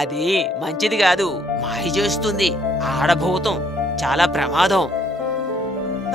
అది మంచిది కాదు, మాయ చేస్తుంది. ఆడభూతం, చాలా ప్రమాదం.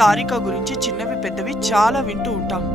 తారిక గురించి చిన్నవి పెద్దవి చాలా వింటూ ఉంటాం.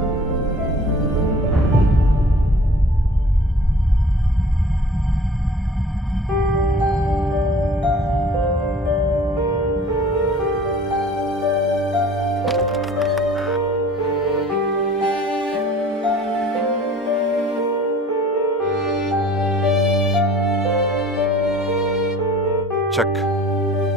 చెక్.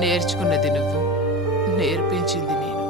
నేర్చుకున్నది నువ్వు, నేర్పించింది నేను,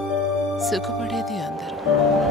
సుఖపడేది అందరూ.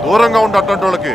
దూరంగా ఉండే అట్లాంటి వాళ్ళకి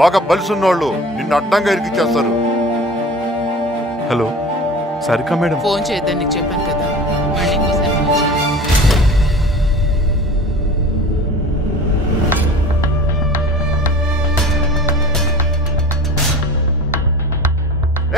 బాగా బలిసున్నోళ్ళు నిన్ను అడ్డంగా ఇరికిచ్చేస్తారు. హలో సరికా మేడం, ఫోన్ చేద్దాం నీకు చెప్పాను కదా, మళ్ళీ ఇంకోసారి ఫోన్ చేయి.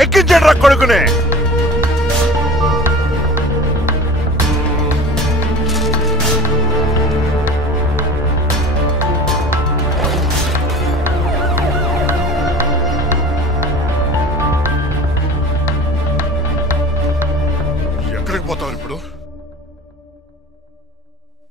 ఎక్కించండి రా కొడుకునే.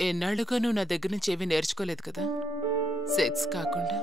ఎన్నాళ్ళుగా నువ్వు నా దగ్గర నుంచి ఏమీ నేర్చుకోలేదు కదా, సెక్స్ కాకుండా.